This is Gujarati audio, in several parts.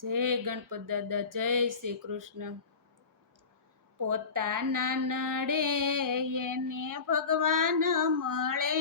જય ગણપત દાદા, જય શ્રી કૃષ્ણ. પોતાના નડે એને ભગવાન મળે,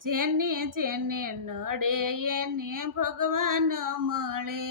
જેને જેને નડે એને ભગવાન મળે.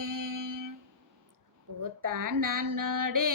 પોતાના નડે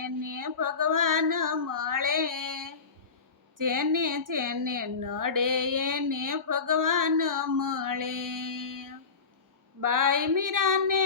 એને ભગવાન મળે, જેને જેને નડે એને ભગવાન મળે. બાઈ મીરાને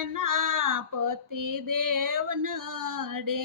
એના પતિ દેવ નડે,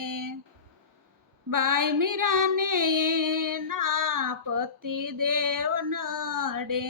બાઈ મીરાને એના પતિ દેવ નડે.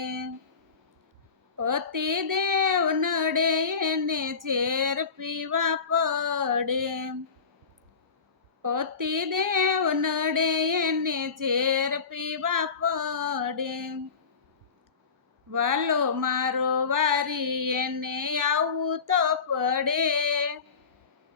પતિ દેવ નડે એને ઝેર પીવા પડે, પતિ દેવ નડે એને ઝેર પીવા પડે. વાલો મારો વારી એને આવવું તો પડે,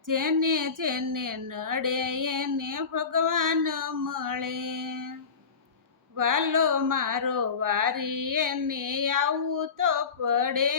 જેને જેને નડે એને ભગવાન મળે. વાલો મારો વારી એને આવવું તો પડે,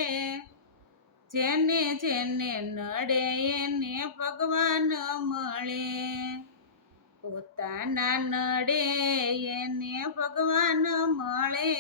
જેને જેને નડે એને ભગવાન મળે. પોતાના નડે એને ભગવાન મળે,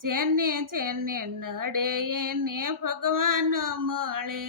જેને જેને નડે એને ભગવાન મળે.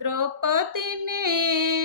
દ્રૌપદીને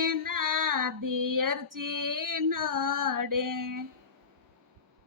એના દિયરજી નડે,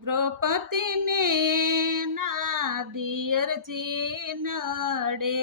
દ્રૌપદીને એના દિયરજી નડે.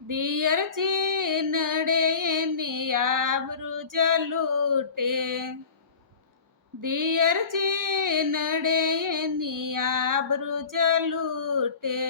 દિયરજી નડે એની આબરૂ જ લૂટે, દિયરજી નડે એની આબરૂ જ લૂટે.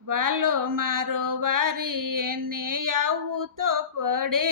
વાલો મારો વારી એને આવવું તો પડે,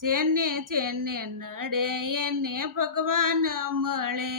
જેને જેને નડે એને ભગવાન મળે.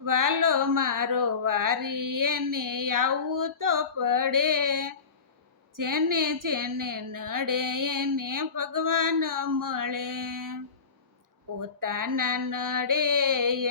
વાલો મારો વારી એને આવવું તો પડે, જેને જેને નડે એને ભગવાન મળે. પોતાના નડે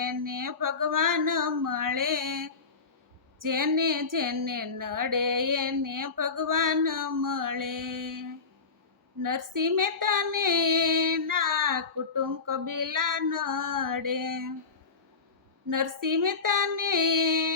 એને ભગવાન મળે, જેને જેને નડે એને ભગવાન મળે. નરસિંહ મહેતાને એના કુટુંબ કબીલા નડે, નરસિંહ મહેતાને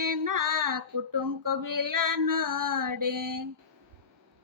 એના કુટુંબ કબીલા નડે.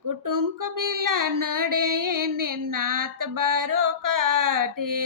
કુટુંબ કબીલા નડે એને નાત બારો કાઢે,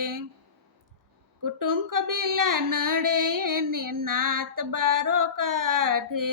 કુટુંબ કબીલા નડે એને નાત બારો કાઢે.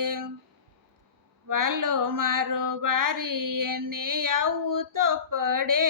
વાલો મારો વારી એને આવવું તો પડે,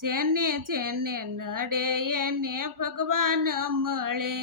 જેને જેને નડે એને ભગવાન મળે.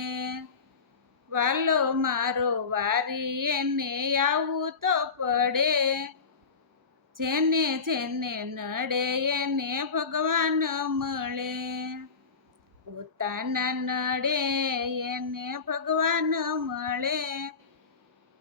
વાલો મારો વારી એને આવવું તો પડે, જેને જેને નડે એને ભગવાન મળે. પોતાના નડે એને ભગવાન મળે,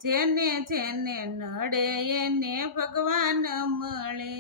જેને જેને નડે એને ભગવાન મળે.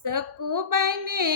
સકુબાઈને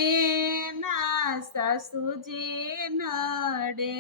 એના સાસુજી નડે,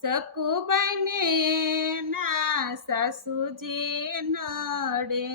સકુબાઈને એના સાસુજી નડે.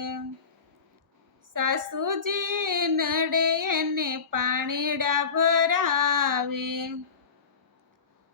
સાસુજી નડે એને પાણીડા ભરાવે,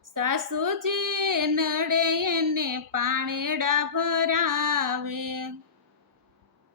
સાસુજી નડે એને પાણીડા ભરાવે.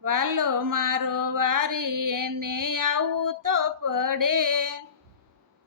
વાલો મારો વારી એને આવવું તો પડે,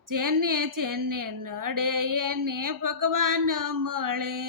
જેને જેને નડે એને ભગવાન મળે.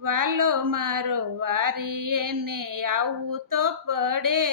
વાલો મારો વારી એને આવવું તો પડે,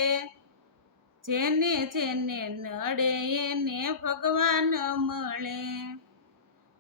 જેને જેને નડે એને ભગવાન મળે.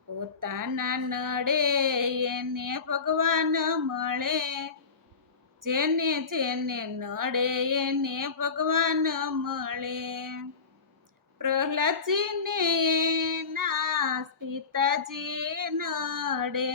પોતાના નડે એને ભગવાન મળે, જેને જેને નડે એને ભગવાન મળે. પ્રહલાદજીને એના પિતાજી નડે,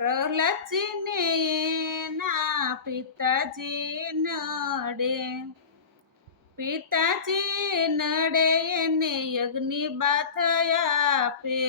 પ્રહલાદજીને એના પિતાજી નડે. પિતાજી નડે એને યજ્ઞની બાથ આપે,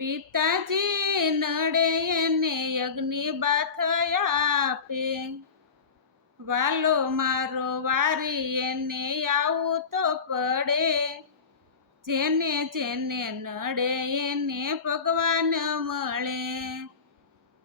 પિતાજી નડે એને યજ્ઞ બાથ આપે. વાલો મારો વારી એને આવું તો પડે, જેને જેને નડે એને ભગવાન મળે.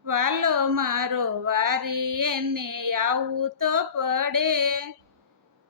વાલો મારો વારી એને આવું તો પડે,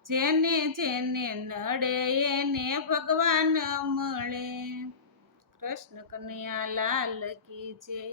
જેને જેને નડે એને ભગવાન મળે. કૃષ્ણ કનૈયા લાલ કી જય.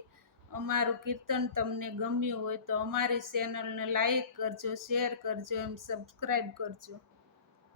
અમારું કીર્તન તમને ગમ્યું હોય તો અમારી ચેનલને લાઈક કરજો, શેર કરજો, એમ સબસ્ક્રાઈબ કરજો.